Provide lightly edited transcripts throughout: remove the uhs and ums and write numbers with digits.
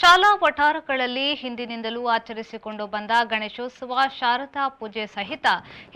ಶಾಲಾ ವಠಾರಗಳಲ್ಲಿ ಹಿಂದಿನಿಂದಲೂ ಆಚರಿಸಿಕೊಂಡು ಬಂದ ಗಣೇಶೋತ್ಸವ, ಶಾರದಾ ಪೂಜೆ ಸಹಿತ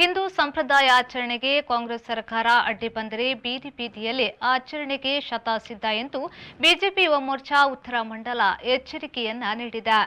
ಹಿಂದೂ ಸಂಪ್ರದಾಯ ಆಚರಣೆಗೆ ಕಾಂಗ್ರೆಸ್ ಸರ್ಕಾರ ಅಡ್ಡಿ ಬಂದರೆ ಬೀದಿ ಬೀದಿಯಲ್ಲಿ ಆಚರಣೆಗೆ ಶತಸಿದ್ಧ ಎಂದು ಬಿಜೆಪಿ ಯುವ ಮೋರ್ಚಾ ಉತ್ತರ ಮಂಡಲ ಎಚ್ಚರಿಕೆಯನ್ನ ನೀಡಿದೆ.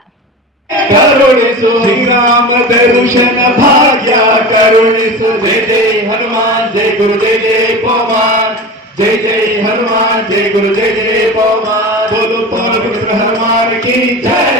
ಕರುಣಿಸು ಶ್ರೀರಾಮ ದರ್ಶನ ಭಾಗ್ಯ ಕರುಣಿಸು. ಜೈ ಜೈ ಹನುಮಾನ್ ಜೈ ಗುರು ಜೈ ಜೈ ಪವಮಾನ್. जय जय हनुमान जय गुरु जय जय पवमान. बोलो पवित्र हनुमान की जय.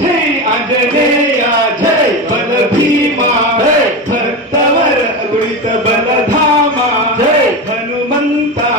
जय आंजनेय जय बल भीमा जय भक्तवर अगुणित बल धामा जय हनुमंता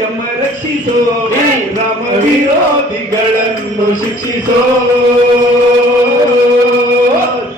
ಯಮ ರಕ್ಷಿಸೋ ರಾಮ ವಿರೋಧಿಗಳನ್ನು ಶಿಕ್ಷಿಸೋ.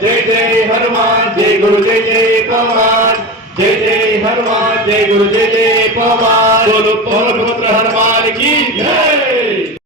जय जय हनुमान जय गुरु जय जय पवमान. जय जय हनुमान जय गुरु जय जय पवमान. बोलो पवित्र हनुमान की जय.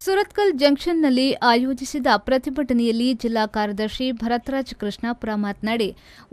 ಸುರತ್ಕಲ್ ಜಂಕ್ಷನ್ನಲ್ಲಿ ಆಯೋಜಿಸಿದ ಪ್ರತಿಭಟನೆಯಲ್ಲಿ ಜಿಲ್ಲಾ ಕಾರ್ಯದರ್ಶಿ ಭರತರಾಜ್ ಕೃಷ್ಣಾಪುರ ಮಾತನಾಡಿ,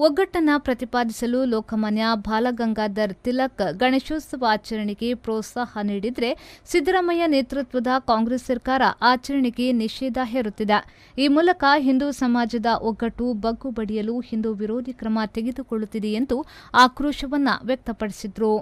ಒಗ್ಗಟ್ಟನ್ನು ಪ್ರತಿಪಾದಿಸಲು ಲೋಕಮಾನ್ಯ ಬಾಲಗಂಗಾಧರ್ ತಿಲಕ್ ಗಣೇಶೋತ್ಸವ ಆಚರಣೆಗೆ ಪ್ರೋತ್ಸಾಹ ನೀಡಿದರೆ ಸಿದ್ದರಾಮಯ್ಯ ನೇತೃತ್ವದ ಕಾಂಗ್ರೆಸ್ ಸರ್ಕಾರ ಆಚರಣೆಗೆ ನಿಷೇಧ ಹೇರುತ್ತಿದೆ. ಈ ಮೂಲಕ ಹಿಂದೂ ಸಮಾಜದ ಒಗ್ಗಟ್ಟು ಬಗ್ಗು ಬಡಿಯಲು ಹಿಂದೂ ವಿರೋಧಿ ಕ್ರಮ ತೆಗೆದುಕೊಳ್ಳುತ್ತಿದೆ ಎಂದು ಆಕ್ರೋಶವನ್ನ ವ್ಯಕ್ತಪಡಿಸಿದರು.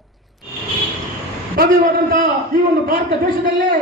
ಈ ಒಂದು ಭಾರತ ದೇಶದಲ್ಲೇ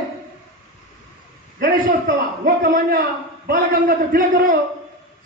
ಗಣೇಶೋತ್ಸವ ಲೋಕಮಾನ್ಯ ಬಾಲಗಂಗಾಧರ ತಿಲಕರು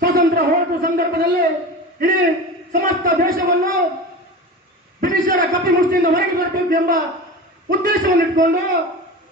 ಸ್ವಾತಂತ್ರ್ಯ ಹೋರಾಟದ ಸಂದರ್ಭದಲ್ಲಿ ಇಡೀ ಸಮಸ್ತ ದೇಶವನ್ನು ಬ್ರಿಟಿಷರ ಕಪ್ಪಿ ಮುಷ್ಟಿಯಿಂದ ಹೊರಗೆ ಬರಬೇಕು ಎಂಬ ಉದ್ದೇಶವನ್ನು ಇಟ್ಕೊಂಡು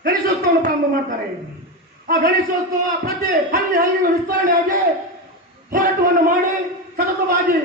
ಗಣೇಶೋತ್ಸವವನ್ನು ಪ್ರಾರಂಭ ಮಾಡ್ತಾರೆ. ಆ ಗಣೇಶೋತ್ಸವ ಪ್ರತಿ ಹಳ್ಳಿಗೂ ವಿಸ್ತರಣೆಯಾಗಿ ಹೋರಾಟವನ್ನು ಮಾಡಿ ಸತತವಾಗಿ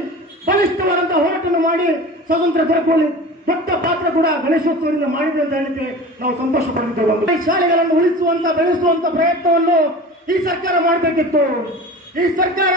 ಬಲಿಷ್ಠವಾದಂತಹ ಹೋರಾಟವನ್ನು ಮಾಡಿ ಸ್ವಾತಂತ್ರ್ಯ ದೊರಕುವಲ್ಲಿ ದೊಡ್ಡ ಪಾತ್ರ ಕೂಡ ಗಣೇಶೋತ್ಸವದಿಂದ ಮಾಡಿದೆ ಅಂತ ಹೇಳಿಕೆ ನಾವು ಸಂತೋಷ ಪಡುತ್ತೇವೆ. ಶಾಲೆಗಳನ್ನು ಉಳಿಸುವಂತ ಬೆಳೆಸುವಂತ ಪ್ರಯತ್ನವನ್ನು ಈ ಸರ್ಕಾರ ಮಾಡಬೇಕಿತ್ತು. ಈ ಸರ್ಕಾರ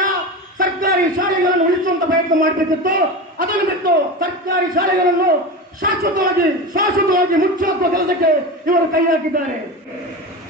ಸರ್ಕಾರಿ ಶಾಲೆಗಳನ್ನು ಉಳಿಸುವಂತ ಪ್ರಯತ್ನ ಮಾಡಬೇಕಿತ್ತು. ಅದನ್ನು ಬಿಟ್ಟು ಸರ್ಕಾರಿ ಶಾಲೆಗಳನ್ನು ಶಾಶ್ವತವಾಗಿ ಮುಚ್ಚುವ ಕೆಲಸಕ್ಕೆ ಇವರು ಕೈ ಹಾಕಿದ್ದಾರೆ.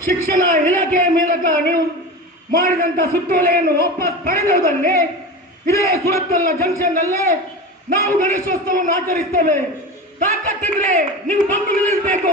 ಶಿಕ್ಷಣ ಇಲಾಖೆಯ ಮೂಲಕ ನೀವು ಮಾಡಿದಂತ ಸುತ್ತೋಲೆಯನ್ನು ವಾಪಸ್ ಪಡೆದಿರುವುದನ್ನೇ ಇದೇ ಸುರತ್ಕಲ್ ಜಂಕ್ಷನ್ ನಲ್ಲೇ ನಾವು ಗಣೇಶೋತ್ಸವವನ್ನು ಆಚರಿಸ್ತೇವೆ. ತಾಕತ್ತಿದ್ರೆ ನೀವು ಬಂದು ನಿಲ್ಲಿಸಬೇಕು.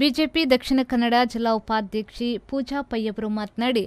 ಬಿಜೆಪಿ ದಕ್ಷಿಣ ಕನ್ನಡ ಜಿಲ್ಲಾ ಉಪಾಧ್ಯಕ್ಷೆ ಪೂಜಾ ಪೈ ಅವರು ಮಾತನಾಡಿ,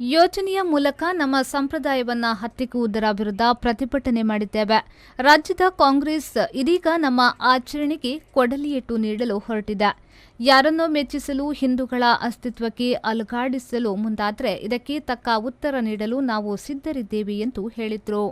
ಯೋಜನೆಯ ಮೂಲಕ ನಮ್ಮ ಸಂಪ್ರದಾಯವನ್ನ ಹತ್ತಿಕ್ಕುವುದರ ವಿರುದ್ಧ ಪ್ರತಿಭಟನೆ ಮಾಡಿದ್ದೇವೆ. ರಾಜ್ಯದ ಕಾಂಗ್ರೆಸ್ ಇದೀಗ ನಮ್ಮ ಆಚರಣೆಗೆ ಕೊಡಲಿಯೇಟು ನೀಡಲು ಹೊರಟಿದೆ. ಯಾರನ್ನೋ ಮೆಚ್ಚಿಸಲು ಹಿಂದೂಗಳ ಅಸ್ತಿತ್ವಕ್ಕೆ ಅಲುಗಾಡಿಸಲು ಮುಂದಾದರೆ ಇದಕ್ಕೆ ತಕ್ಕ ಉತ್ತರ ನೀಡಲು ನಾವು ಸಿದ್ಧರಿದ್ದೇವೆ ಎಂದು ಹೇಳಿದರು.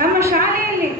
ನಮ್ಮ ಶಾಲೆಯಲ್ಲಿ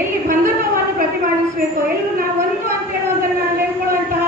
ಎಲ್ಲಿ ಬಂಧುತ್ವವನ್ನು ಪ್ರತಿಪಾದಿಸಬೇಕು, ಎಲ್ಲರೂ ನಾವು ಒಂದು ಅಂತ ಹೇಳೋದನ್ನ ಹೇಳ್ಕೊಳ್ಳುವಂತಹ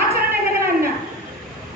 ಆಚರಣೆಗಳನ್ನ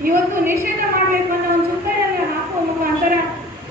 ಇವತ್ತು ನಿಷೇಧ ಮಾಡಬೇಕು ಅನ್ನೋ ಒಂದು ಸುತ್ತೋಲೆಯನ್ನು ಹಾಕುವ ಮುಖಾಂತರ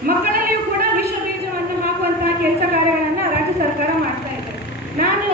ಮಕ್ಕಳಲ್ಲಿಯೂ ಕೂಡ ವಿಶ್ವ ಬೀಜವನ್ನು ಹಾಕುವಂತಹ ಕೆಲಸ ಕಾರ್ಯಗಳನ್ನ ರಾಜ್ಯ ಸರ್ಕಾರ ಮಾಡ್ತಾ ಇದೆ. ನಾನು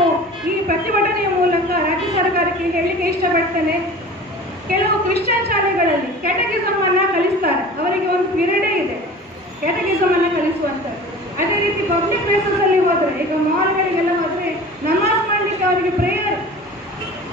ಈ ಪ್ರತಿಭಟನೆಯ ಮೂಲಕ ರಾಜ್ಯ ಸರ್ಕಾರಕ್ಕೆ ಹೇಳಲಿಕ್ಕೆ ಇಷ್ಟಪಡ್ತೇನೆ. ಕೆಲವು ಕ್ರಿಶ್ಚಿಯನ್ ಶಾಲೆಗಳಲ್ಲಿ ಕ್ಯಾಟಗಿಸಮ್ ಅನ್ನ ಕಲಿಸ್ತಾರೆ. ಅವರಿಗೆ ಒಂದು ಪಿರಿಯಡೇ ಇದೆ ಕ್ಯಾಟಗಿಸಮ್ ಅನ್ನ ಕಲಿಸುವಂಥದ್ದು. ಅದೇ ರೀತಿ ಪಬ್ಲಿಕ್ ಪ್ಲೇಸಸ್ ಅಲ್ಲಿ ಹೋದ್ರೆ, ಈಗ ಮಾಲ್ಗಳಿಗೆಲ್ಲ ಹೋದ್ರೆ ನಮಾಜ್ ಮಾಡಲಿಕ್ಕೆ ಅವರಿಗೆ ಪ್ರೇಯರ್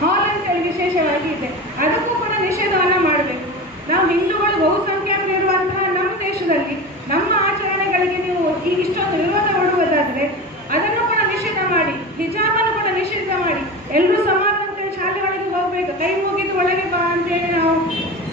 ಹಾಲ್ ಅಂತ ಹೇಳಿ ವಿಶೇಷವಾಗಿ ಇದೆ. ಅದಕ್ಕೂ ಕೂಡ ನಿಷೇಧವನ್ನ ಮಾಡಬೇಕು. ನಾವು ಹಿಂದೂಗಳು ಬಹುಸಂಖ್ಯಾತರಿರುವಂತಹ ನಮ್ಮ ದೇಶದಲ್ಲಿ ನಮ್ಮ ಆಚರಣೆಗಳಿಗೆ ನೀವು ಈಗ ಇಷ್ಟೊಂದು ವಿರೋಧ ಮಾಡುವುದಾದ್ರೆ ಅದನ್ನು ಕೂಡ ನಿಷೇಧ ಮಾಡಿ, ಹಿಜಾಬನ್ನು ಕೂಡ ನಿಷೇಧ ಮಾಡಿ, ಎಲ್ಲರೂ ಸಮಾನ ಅಂತೇಳಿ ಶಾಲೆಗಳಿಗೆ ಹೋಗ್ಬೇಕು. ಕೈ ಮುಗಿದು ಒಳಗೆ ಬಾ ಅಂತೇಳಿ ನಾವು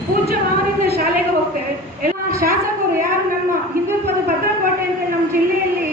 ಪೂಜ್ಯ ಭಾವನೆಯಿಂದ ಶಾಲೆಗೆ ಹೋಗ್ತೇವೆ. ಎಲ್ಲ ಶಾಸಕರು ಯಾರು ನಮ್ಮ ಹಿಂದುತ್ವದ ಭದ್ರಕೋಟೆ ಅಂತ ನಮ್ಮ ಜಿಲ್ಲೆಯಲ್ಲಿ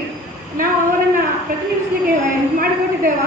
ನಾವು ಅವರನ್ನ ಪ್ರತಿನಿಧಿಸಲಿಕ್ಕೆ ಮಾಡಿಕೊಟ್ಟಿದ್ದೇವ,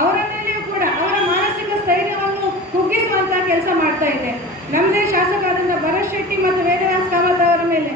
ಅವರ ಮೇಲೆಯೂ ಕೂಡ ಅವರ ಮಾನಸಿಕ ಸ್ಥೈರ್ಯವನ್ನು ಕುಗ್ಗಿಸುವಂತಹ ಕೆಲಸ ಮಾಡ್ತಾ ಇದೆ. ನಮ್ಮದೇ ಶಾಸಕರಾದಂಥ ಭರತ್ ಶೆಟ್ಟಿ ಮತ್ತು ವೇದವ್ಯಾಸ್ ಕಾಮತ್ ಅವರ ಮೇಲೆ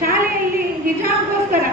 ಶಾಲೆಯಲ್ಲಿ ಹಿಜಾಬ್ಗೋಸ್ಕರ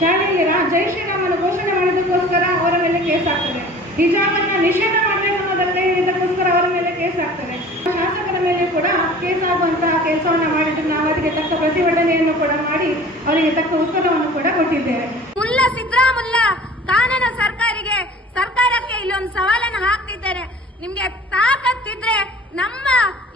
ಶಾಲೆಯಲ್ಲಿ ಜೈ ಶ್ರೀರಾಮನ ಘೋಷಣೆ ಮಾಡಿದಕ್ಕೋಸ್ಕರ ಅವರ ಮೇಲೆ ಕೇಸ್ ಆಗ್ತದೆ. ಹಿಜಾಬನ್ನ ನಿಷೇಧ ಮಾಡಬೇಕು ಅನ್ನೋದಕ್ಕೋಸ್ಕರ ಅವರ ಮೇಲೆ ಕೇಸ್ ಆಗ್ತದೆ. ಶಾಸಕರ ಮೇಲೆ ಕೂಡ ಕೇಸ್ ಆಗುವಂತಹ ಕೆಲಸವನ್ನ ಮಾಡಿದ್ದು ನಾವು ಅದಕ್ಕೆ ತಕ್ಕ ಪ್ರತಿಭಟನೆಯನ್ನು ಕೂಡ ಮಾಡಿ ಅವರಿಗೆ ತಕ್ಕ ಉತ್ತರವನ್ನು ಕೂಡ ಕೊಟ್ಟಿದ್ದೇವೆ. ಮುಲ್ಲಾ ಸಿದ್ದರಾಮುಲ್ಲಾ ಕಾನೂನು ಸರ್ಕಾರಕ್ಕೆ ಇಲ್ಲೊಂದು ಸವಾಲನ್ನು ಹಾಕ್ತಿದ್ದೇನೆ. ನಿಮ್ಗೆ ತಾಕತ್ತಿದ್ರೆ ನಮ್ಮ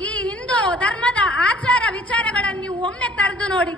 ಈ ಹಿಂದೂ ಧರ್ಮದ ಆಚಾರ ವಿಚಾರಗಳನ್ನು ನೀವು ಒಮ್ಮೆ ತರೆದು ನೋಡಿ.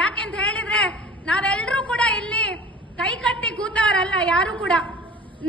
ಯಾಕೆಂತ ಹೇಳಿದ್ರೆ ನಾವೆಲ್ಲರೂ ಕೂಡ ಇಲ್ಲಿ ಕೈಕಟ್ಟಿ ಕೂತವರಲ್ಲ, ಯಾರು ಕೂಡ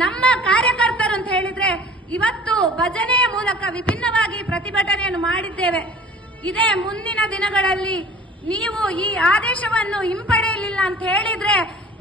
ನಮ್ಮ ಕಾರ್ಯಕರ್ತರು ಅಂತ ಹೇಳಿದ್ರೆ ಇವತ್ತು ಭಜನೆಯ ಮೂಲಕ ವಿಭಿನ್ನವಾಗಿ ಪ್ರತಿಭಟನೆಯನ್ನು ಮಾಡಿದ್ದೇವೆ. ಇದೇ ಮುಂದಿನ ದಿನಗಳಲ್ಲಿ ನೀವು ಈ ಆದೇಶವನ್ನು ಹಿಂಪಡೆಯಲಿಲ್ಲ ಅಂತ ಹೇಳಿದ್ರೆ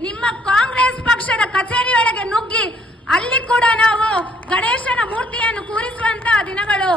ನಿಮ್ಮ ಕಾಂಗ್ರೆಸ್ ಪಕ್ಷದ ಕಚೇರಿಯೊಳಗೆ ನುಗ್ಗಿ ಅಲ್ಲಿ ಕೂಡ ನಾವು ಗಣೇಶನ ಮೂರ್ತಿಯನ್ನು ಕೂರಿಸುವಂತಹ ದಿನಗಳು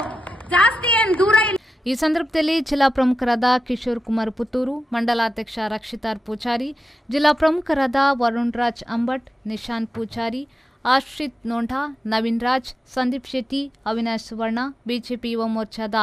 ಜಾಸ್ತಿ ಏನ್ ದೂರ ಇಲ್ಲ. ಈ ಸಂದರ್ಭದಲ್ಲಿ ಜಿಲ್ಲಾ ಪ್ರಮುಖರಾದ ಕಿಶೋರ್ ಕುಮಾರ್ ಪುತ್ತೂರು, ಮಂಡಲಾಧ್ಯಕ್ಷ ರಕ್ಷಿತಾರ್ ಪೂಜಾರಿ, ಜಿಲ್ಲಾ ಪ್ರಮುಖರಾದ ವರುಣ್ ರಾಜ್ ಅಂಬಟ್, ನಿಶಾಂತ್ ಪೂಜಾರಿ, ಆಶ್ರಿತ್ ನೋಂಢಾ, ನವೀನ್ ರಾಜ್, ಸಂದೀಪ್ ಶೆಟ್ಟಿ, ಅವಿನಾಶ್ ಸುವರ್ಣ, ಬಿಜೆಪಿ ಯುವ ಮೋರ್ಚಾದ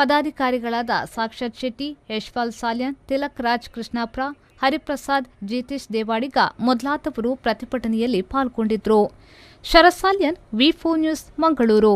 ಪದಾಧಿಕಾರಿಗಳಾದ ಸಾಕ್ಷಾತ್ ಶೆಟ್ಟಿ, ಯಶ್ಪಾಲ್ ಸಾಲ್ಯನ್, ತಿಲಕ್ ರಾಜ್ ಕೃಷ್ಣಾಪುರ, ಹರಿಪ್ರಸಾದ್, ಜಿತೇಶ್ ದೇವಾಡಿಗ ಮೊದಲಾದವರು ಪ್ರತಿಭಟನೆಯಲ್ಲಿ ಪಾಲ್ಗೊಂಡಿದ್ದರು. ಶರತ್ ಸಾಲ್ಯನ್, ವಿ4 ನ್ಯೂಸ್, ಮಂಗಳೂರು.